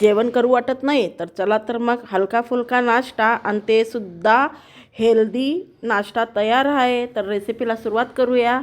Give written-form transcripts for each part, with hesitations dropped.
जेवण करू वाटत नाही तर चला तर मग हलका फुलका नाश्ता आणि ते सुद्धा हेल्दी नाश्ता तयार आहे. तर रेसिपीला सुरुवात करूया.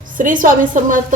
श्री स्वामी समर्थ.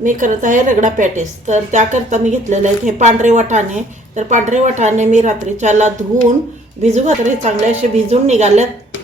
मी करत आहे रगडा पॅटीस. तर त्याकरता मी घेतलेले आहेत हे पांढरे वाटाणे. तर पांढरे वाटाणे मी रात्रीच्याला धुवून भिजू घातले. चांगले असे भिजून निघालेत.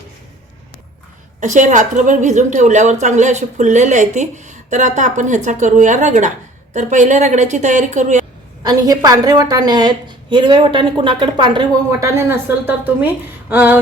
असे रात्रभर भिजून ठेवल्यावर चांगले असे फुललेले आहेत ती. तर आता आपण ह्याचा करूया रगडा. तर पहिले रगड्याची तयारी करूया. आणि हे पांढरे वाटाणे आहेत. हिरवे वाटाणे कुणाकडे पांढरे वाटाणे नसेल तर तुम्ही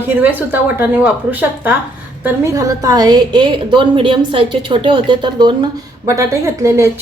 हिरवे सुद्धा वाटाणे वापरू शकता. तर मी घालत आहे दोन मीडियम साईजचे छोटे होते तर 2 बटाटे घेतलेले आहेत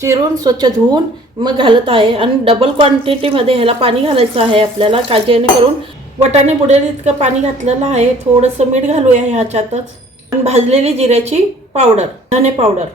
चिरून स्वच्छ धुवून मग घालत आहे. आणि डबल क्वांटिटीमध्ये ह्याला पाणी घालायचं आहे आपल्याला, का जेणेकरून वाटाणे बुडेल इतकं पाणी घातलेलं आहे. थोडंसं मीठ घालूया ह्याच्यातच. आणि भाजलेली जिऱ्याची पावडर, धने पावडर,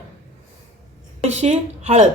थोडीशी हळद,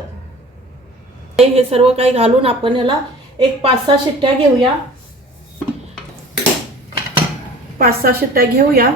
हे सर्व काही घालून आपण याला एक 5-6 शिट्ट्या घेऊया. 5-6 शिट्ट्या घेऊया.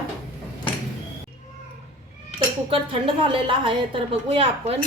तर कुकर थंड झालेला आहे. तर बघूया आपण.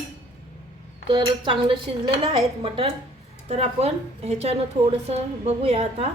तर चांगलं शिजलेलं आहेत मटर. तर आपण ह्याच्यानं थोडंसं बघूया. आता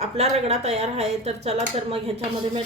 आपला रगडा तयार आहे. तर चला तर मग ह्याच्यामध्ये मी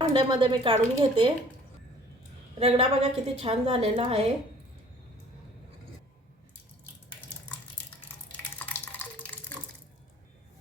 भांड्यामध्ये मी काढून घेते. रगडा बघा किती छान झालेला आहे.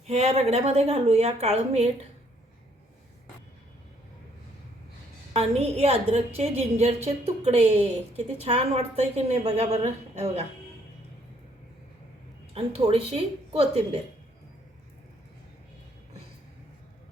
हे रगड्यामध्ये घालूया काळं मीठ आणि हे अद्रकचे जिंजरचे तुकडे. किती छान वाटतंय की नाही बघा बरं. बघा. आणि थोडीशी कोथिंबीर,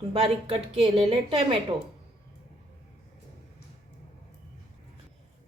बारीक कट केलेले टोमॅटो.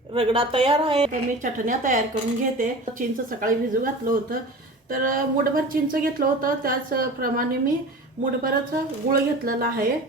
रगडा तयार आहे. तर मी चटण्या तयार करून घेते. चिंच सकाळी भिजू घातलं होतं तर मूठभर चिंच घेतलं होतं. त्याचप्रमाणे मी मूठभरच गूळ घेतलेला आहे.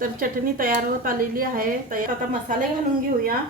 तर चटणी तयार होत आलेली आहे. आता मसाले घालून घेऊया.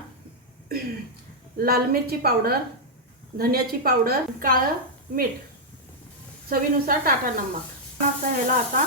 लाल मिरची पावडर, धन्याची पावडर, काळं मीठ, चवीनुसार टाटा नमक. ह्याला आता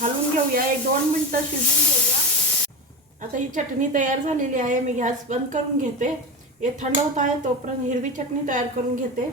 घालून घेऊया. 1-2 मिनटं शिजवून घेऊया. आता ही चटणी तयार झालेली आहे. मी गॅस बंद करून घेते. हे थंड होत आहे तोपर्यंत हिरवी चटणी तयार करून घेते.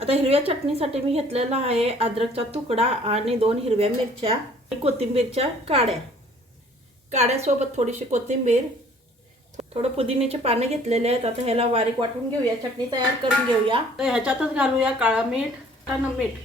आता हिरव्या चटणीसाठी मी घेतलेला आहे अद्रकचा तुकडा आणि 2 हिरव्या मिरच्या, कोथिंबीरच्या काड्यासोबत थोडीशी कोथिंबीर, थोडं पुदिन्याचे पाने घेतलेले आहेत. आता ह्याला बारीक वाटून घेऊया. चटणी तयार करून घेऊया. तर ह्याच्यातच घालूया काळं मीठ, मीठ.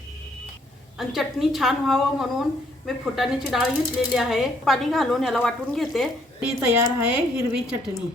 आणि चटणी छान व्हावं म्हणून मी फुटाण्याची डाळ घेतलेली आहे. पाणी घालून याला वाटून घेते. ती तयार आहे हिरवी चटणी.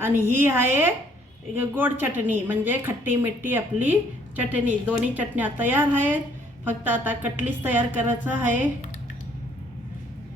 आणि ही आहे गोड चटणी, म्हणजे खट्टी मिठी आपली चटणी. दोन्ही चटण्या तयार आहेत. फक्त आता कटलीस तयार करायचं आहे.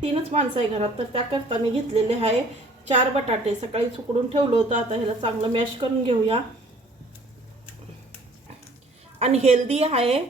3च माणसं आहे घरात. तर त्याकरता मी घेतलेले आहे 4 बटाटे. सकाळी उकडून ठेवलं होतं. आता ह्याला चांगलं मॅश करून घेऊया. आणि हेल्दी आहे.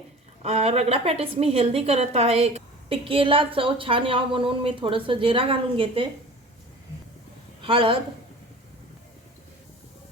रगडा पॅटीस मी हेल्दी करत आहे. टिक्कीला चव छान यावं म्हणून मी थोडंसं जिरा घालून घेते, हळद,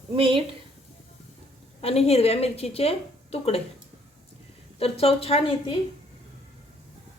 मीठ आणि हिरव्या मिरचीचे तुकडे. तर चव छान येते.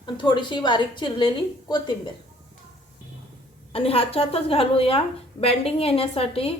आणि थोडीशी बारीक चिरलेली कोथिंबीर. आणि ह्याच्यातच घालूया बँडिंग येण्यासाठी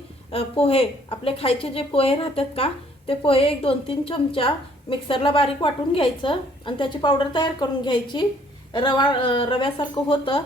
पोहे. आपले खायचे जे पोहे राहतात का, ते पोहे 1-2-3 चमचा मिक्सरला बारीक वाटून घ्यायचं आणि त्याची पावडर तयार करून घ्यायची. रव्यासारखं होतं.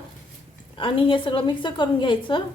आणि हे सगळं मिक्स करून घ्यायचं.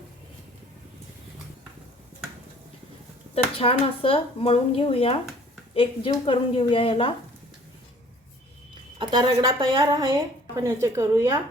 तर छान असं मळून घेऊया. एकजीव करून घेऊया याला. आता रगडा तयार आहे. आपण ह्याचे करूया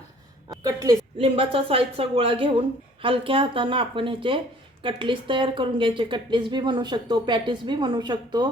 कटलीस. लिंबाचा साईजचा गोळा घेऊन हलक्या हातानं आपण ह्याचे कटलीस तयार करून घ्यायचे. कटलीस बी म्हणू शकतो, पॅटीस बी म्हणू शकतो.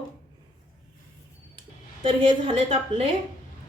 तर हे झालेत आपले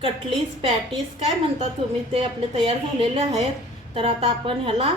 कटलीस, पॅटीस, काय म्हणता तुम्ही, ते आपले तयार झालेले आहेत. तर आता आपण ह्याला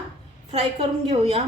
फ्राय करून घेऊया.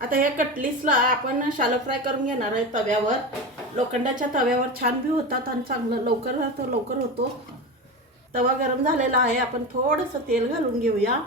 आता ह्या कटलीसला आपण शालो फ्राय करून घेणार आहे तव्यावर. लोखंडाच्या तव्यावर छान बी होतात आणि चांगलं लवकर होतो. तवा गरम झालेला आहे. आपण थोडंसं तेल घालून घेऊया.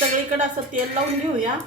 सगळीकडे असं तेल लावून घेऊया.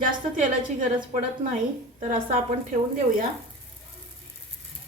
जास्त तेलाची गरज पडत नाही. तर असं आपण ठेवून देऊया.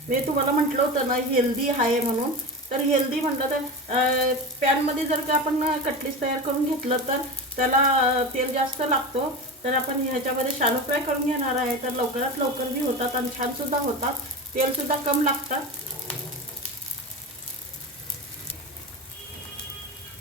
मी तुम्हाला म्हटलं होतं ना हेल्दी आहे म्हणून. तर हेल्दी म्हटलं तर पॅनमध्ये जर का आपण कटलीस तयार करून घेतलं तर त्याला तेल जास्त लागतो. तर आपण ह्याच्यामध्ये शॅलो फ्राय करून घेणार आहे. तर लवकरात लवकर बी होतात आणि छानसुद्धा होतात, तेलसुद्धा कम लागतात.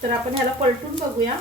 तर आपण ह्याला पलटून बघूया.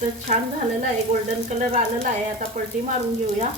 तर छान झालेलं आहे, गोल्डन कलर आलेला आहे. आता पलटी मारून घेऊया.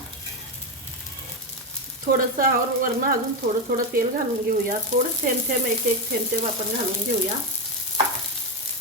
थोडंसं और वरनं अजून थोडं थोडं तेल घालून घेऊया. थोडं थेंब थेंब एक एक थेंब थेंब आपण घालून घेऊया.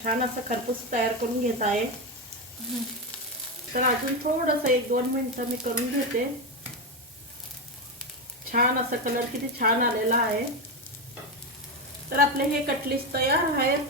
छान असं खरपूस तयार करून घेत आहे. तर अजून थोडंसं 1-2 मिनटं मी करून घेते. छान असा कलर किती छान आलेला आहे. तर आपले हे कटलीस तयार आहेत.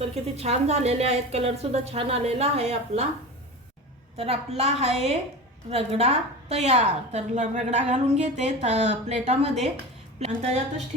तर किती छान झालेले आहेत, कलरसुद्धा छान आलेला आहे आपला. तर आपला आहे रगडा तयार. तर रगडा घालून घेते प्लेटामध्ये आणि त्याच्यातच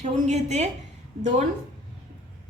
ठेवून घेते 2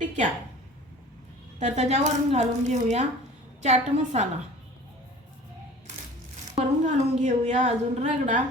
टिक्या. तर त्याच्यावरून घालून घेऊया चाट मसाला, वरून घालून घेऊया अजून रगडा,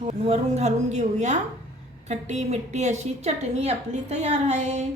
वरून घालून घेऊया खट्टी मिट्टी अशी चटणी. आपली तयार आहे.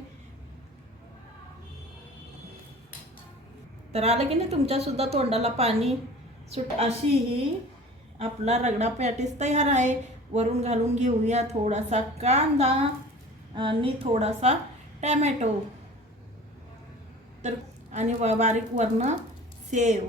तर आलं की नाही तुमच्यासुद्धा तोंडाला पाणी सुट. अशी ही आपला रगडा पॅटीस तयार आहे. वरून घालून घेऊया थोडासा कांदा आणि थोडासा टॅमॅटो. तर आणि बारीक वरनं सेव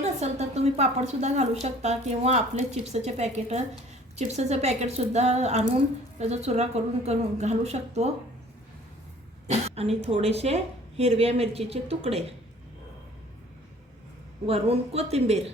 नसेल तर तुम्ही पापडसुद्धा घालू शकता किंवा आपले चिप्सचं पॅकेटसुद्धा आणून त्याचा चुरा करून घालू शकतो. आणि थोडेसे हिरव्या मिरचीचे तुकडे, वरून कोथिंबीर.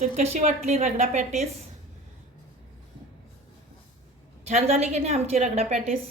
तर कशी वाटली रगडा पॅटीस? छान झाली की नाही आमची रगडा पॅटीस?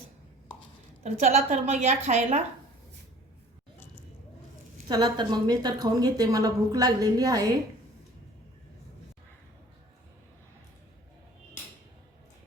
तर चला तर मग या खायला. चला तर मग मी तर खाऊन घेते, मला भूक लागलेली आहे.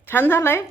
छान झालंय.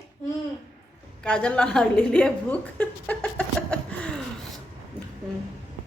काजलला लागलेली आहे भूक.